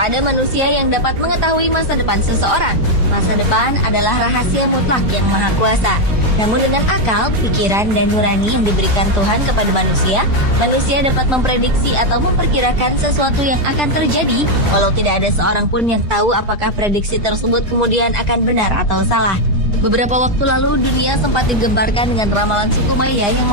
Tak ada manusia yang dapat mengetahui masa depan seseorang. Masa depan adalah rahasia mutlak yang maha kuasa. Namun dengan akal, pikiran, dan nurani yang diberikan Tuhan kepada manusia, manusia dapat memprediksi atau memperkirakan sesuatu yang akan terjadi, walau tidak ada seorang pun yang tahu apakah prediksi tersebut kemudian akan benar atau salah. Beberapa waktu lalu, dunia sempat digembarkan dengan ramalan suku Maya yang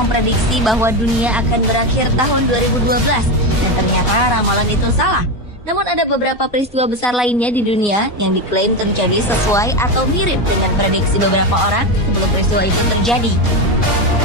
memprediksi bahwa dunia akan berakhir tahun 2012, dan ternyata ramalan itu salah. Namun ada beberapa peristiwa besar lainnya di dunia yang diklaim terjadi sesuai atau mirip dengan prediksi beberapa orang sebelum peristiwa itu terjadi.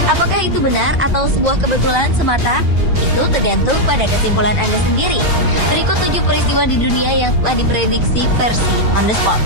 Apakah itu benar atau sebuah kebetulan semata? Itu tergantung pada kesimpulan Anda sendiri. Berikut 7 peristiwa di dunia yang telah diprediksi versi on the spot.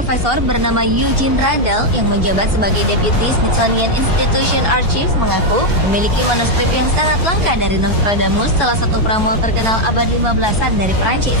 Profesor bernama Eugene Randall yang menjabat sebagai Deputy Smithsonian Institution Archives mengaku memiliki manuskrip yang sangat langka dari Nostradamus, salah satu peramal terkenal abad 15-an dari Prancis.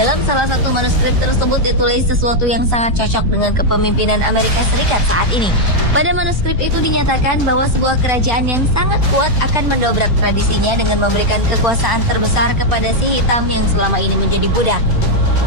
Dalam salah satu manuskrip tersebut ditulis sesuatu yang sangat cocok dengan kepemimpinan Amerika Serikat saat ini. Pada manuskrip itu dinyatakan bahwa sebuah kerajaan yang sangat kuat akan mendobrak tradisinya dengan memberikan kekuasaan terbesar kepada si hitam yang selama ini menjadi budak.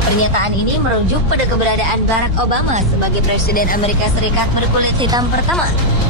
Pernyataan ini merujuk pada keberadaan Barack Obama sebagai Presiden Amerika Serikat berkulit hitam pertama.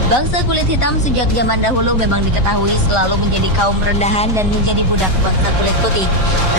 Bangsa kulit hitam sejak zaman dahulu memang diketahui selalu menjadi kaum rendahan dan menjadi budak bangsa kulit putih.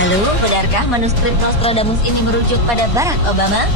Lalu, benarkah manuskrip Nostradamus ini merujuk pada Barack Obama?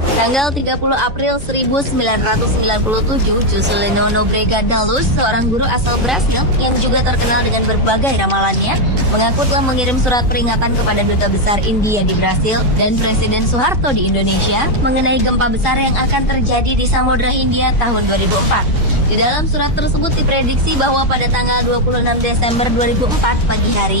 Tanggal 30 April 1997, Juscelino Nóbrega da Luz, seorang guru asal Brasil yang juga terkenal dengan berbagai ramalannya, mengaku telah mengirim surat peringatan kepada Duta Besar India di Brasil dan Presiden Soeharto di Indonesia mengenai gempa besar yang akan terjadi di Samudra Hindia tahun 2004. Di dalam surat tersebut diprediksi bahwa pada tanggal 26 Desember 2004 pagi hari,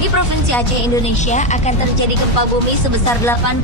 di Provinsi Aceh, Indonesia akan terjadi gempa bumi sebesar 8,9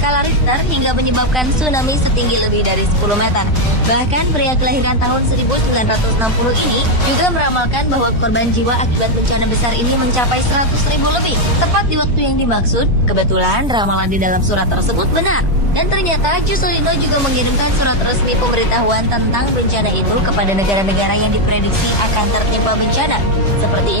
skala Richter hingga menyebabkan tsunami setinggi lebih dari 10 meter. Bahkan pria kelahiran tahun 1960 ini juga meramalkan bahwa korban jiwa akibat bencana besar ini mencapai 100.000 lebih. Tepat di waktu yang dimaksud, kebetulan ramalan di dalam surat tersebut benar. Dan ternyata Juscelino juga mengirimkan surat resmi pemberitahuan tentang bencana itu kepada negara-negara yang diprediksi akan tertimpa bencana, seperti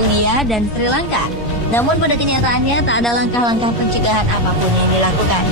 India dan Sri Lanka. Namun pada kenyataannya tak ada langkah-langkah pencegahan apapun yang dilakukan.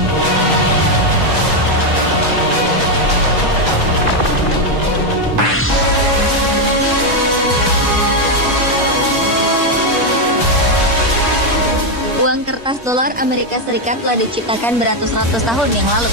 Kertas dolar Amerika Serikat telah diciptakan beratus-ratus tahun yang lalu.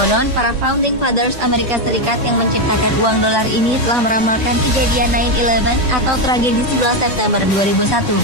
Konon, para founding fathers Amerika Serikat yang menciptakan uang dolar ini telah meramalkan kejadian 9/11 atau tragedi 11 September 2001.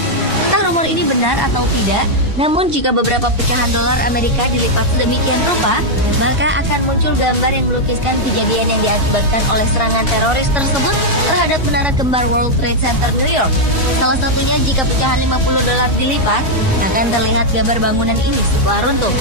Entah rumor ini benar atau tidak, namun jika beberapa pecahan dolar Amerika dilipat sedemikian rupa, maka akan muncul gambar yang melukiskan kejadian yang diakibatkan oleh serangan teroris tersebut terhadap menara kembar World Trade Center New York. Salah satunya jika pecahan 50 dolar dilipat, akan terlihat gambar bangunan ini setelah runtuh.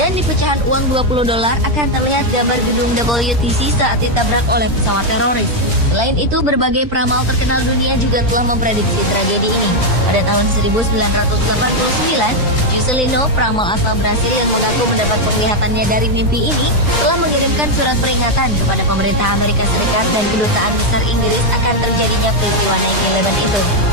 Dan di pecahan uang 20 dolar akan terlihat gambar gedung WTC saat ditabrak oleh pesawat teroris. Selain itu, berbagai peramal terkenal dunia juga telah memprediksi tragedi ini. Pada tahun 1989, Juscelino, peramal asal Brasil yang mengaku mendapat penglihatannya dari mimpi ini, telah mengirimkan surat peringatan kepada pemerintah Amerika Serikat dan kedutaan besar Inggris akan terjadinya peristiwa 9/11 itu.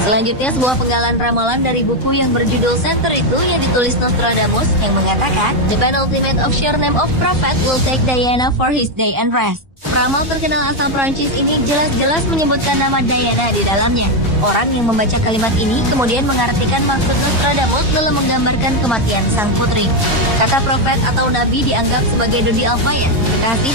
Selanjutnya, sebuah penggalan ramalan dari buku yang berjudul Center itu yang ditulis Nostradamus yang mengatakan, "The penultimate of sheer name of prophet will take Diana for his day and rest." Peramal terkenal asal Prancis ini jelas-jelas menyebutkan nama Diana di dalamnya. Orang yang membaca kalimat ini kemudian mengartikan maksud Nostradamus dalam menggambarkan kematian sang putri. Kata profet atau nabi dianggap sebagai Dodi Alfayed, kekasih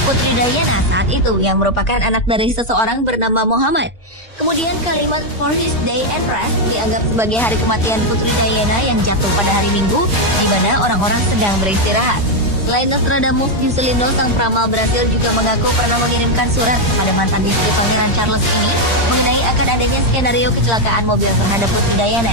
putri Diana saat itu yang merupakan anak dari seseorang bernama Muhammad. Kemudian kalimat for his day and rest dianggap sebagai hari kematian putri Diana yang jatuh pada hari Minggu, di mana orang-orang sedang beristirahat. Selain Nostradamus, Juscelino, sang peramal Brasil juga mengaku pernah mengirimkan surat kepada mantan istri Pangeran Charles ini mengenai akan adanya skenario kecelakaan mobil terhadap Putri Diana.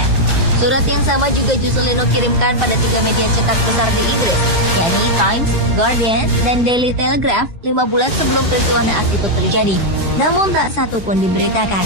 Surat yang sama juga Juscelino kirimkan pada 3 media cetak besar di Inggris, yakni Times, Guardian, dan Daily Telegraph 5 bulan sebelum peristiwa naas itu terjadi. Namun tak satu pun diberitakan.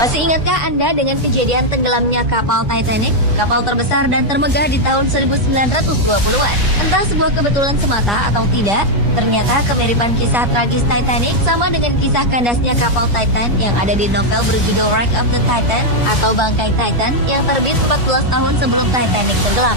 Masih ingatkah Anda dengan kejadian tenggelamnya kapal Titanic, kapal terbesar dan termegah di tahun 1920-an? Entah sebuah kebetulan semata atau tidak, ternyata kemiripan kisah tragis Titanic sama dengan kisah kandasnya kapal Titan yang ada di novel berjudul Wreck of the Titan atau Bangkai Titan yang terbit 14 tahun sebelum Titanic tenggelam.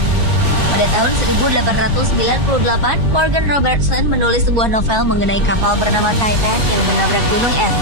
Pada tahun 1898, Morgan Robertson menulis sebuah novel mengenai kapal bernama Titan yang menabrak gunung es.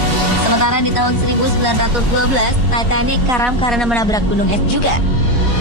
Sementara di tahun 1912, Titanic karam karena menabrak gunung es juga.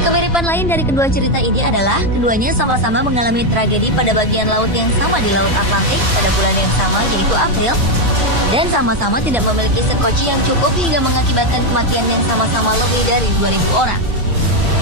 Kemiripan lain dari kedua cerita ini adalah keduanya sama-sama mengalami tragedi pada bagian laut yang sama di Laut Atlantik pada bulan yang sama, yaitu April, dan sama-sama tidak memiliki sekoci yang cukup hingga mengakibatkan kematian yang sama-sama lebih dari 2.000 orang.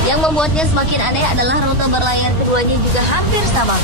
Yang membuatnya semakin aneh adalah rute berlayar keduanya juga hampir sama,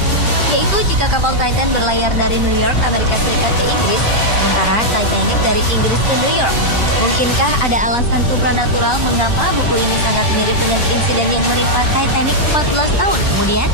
yaitu jika kapal Titan berlayar dari New York, Amerika Serikat ke Inggris, sementara Titanic dari Inggris ke New York. Mungkinkah ada alasan supranatural mengapa buku ini sangat mirip dengan insiden yang menimpa Titanic 14 tahun kemudian?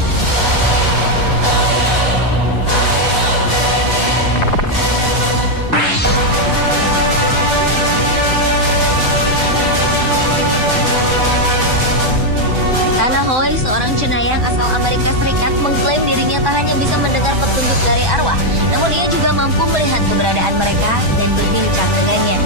Hannah Hoy, seorang cenayang asal Amerika Serikat, mengklaim dirinya tak hanya bisa mendengar petunjuk dari arwah, namun ia juga mampu melihat keberadaan mereka dan berbincang dengannya.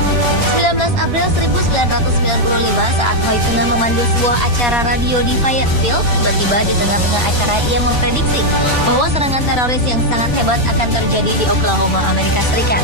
19 April 1995, saat Hoy tengah memandu sebuah acara radio di Fayetteville, tiba-tiba di tengah-tengah acara ia memprediksi bahwa serangan teroris yang sangat hebat akan terjadi di Oklahoma, Amerika Serikat.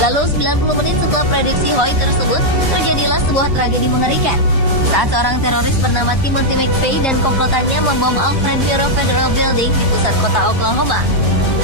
Lalu 90 menit setelah prediksi Hoy tersebut, terjadilah sebuah tragedi mengerikan. Saat seorang teroris bernama Timothy McVeigh dan komplotannya membom Alfred Bureau Federal Building di pusat kota Oklahoma.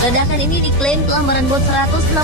Ledakan ini diklaim telah merenggut 168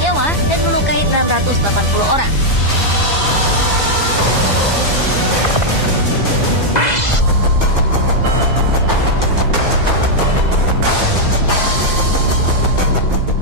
nyawa dan melukai 680 orang.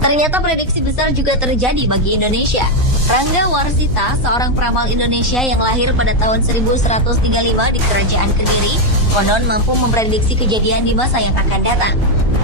Ternyata prediksi besar juga terjadi bagi Indonesia. Rangga Warsita, seorang peramal Indonesia yang lahir pada tahun 1135 di Kerajaan Kediri, konon mampu memprediksi kejadian di masa yang akan datang.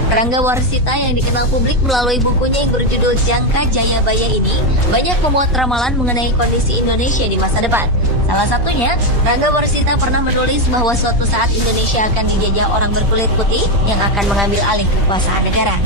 Rangga Warsita yang dikenal publik melalui bukunya yang berjudul Jangka Jayabaya ini banyak memuat ramalan mengenai kondisi Indonesia di masa depan. Salah satunya, Rangga Warsita pernah menulis bahwa suatu saat Indonesia akan dijajah orang berkulit putih yang akan mengambil alih kekuasaan negara.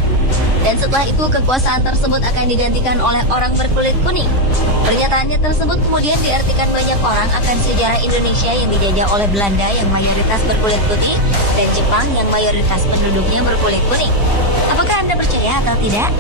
Dan setelah itu kekuasaan tersebut akan digantikan oleh orang berkulit kuning. Pernyataannya tersebut kemudian diartikan banyak orang akan sejarah Indonesia yang dijajah oleh Belanda yang mayoritas berkulit putih dan Jepang yang mayoritas penduduknya berkulit kuning. Apakah Anda percaya atau tidak?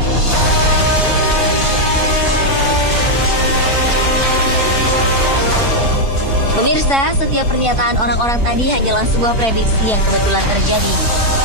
Pemirsa, setiap pernyataan orang-orang tadi hanyalah sebuah prediksi yang kebetulan terjadi.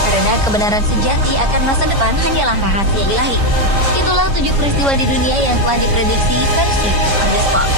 Karena kebenaran sejati akan masa depan hanyalah rahasia ilahi. Itulah 7 peristiwa di dunia yang telah diprediksi versi On The Spot.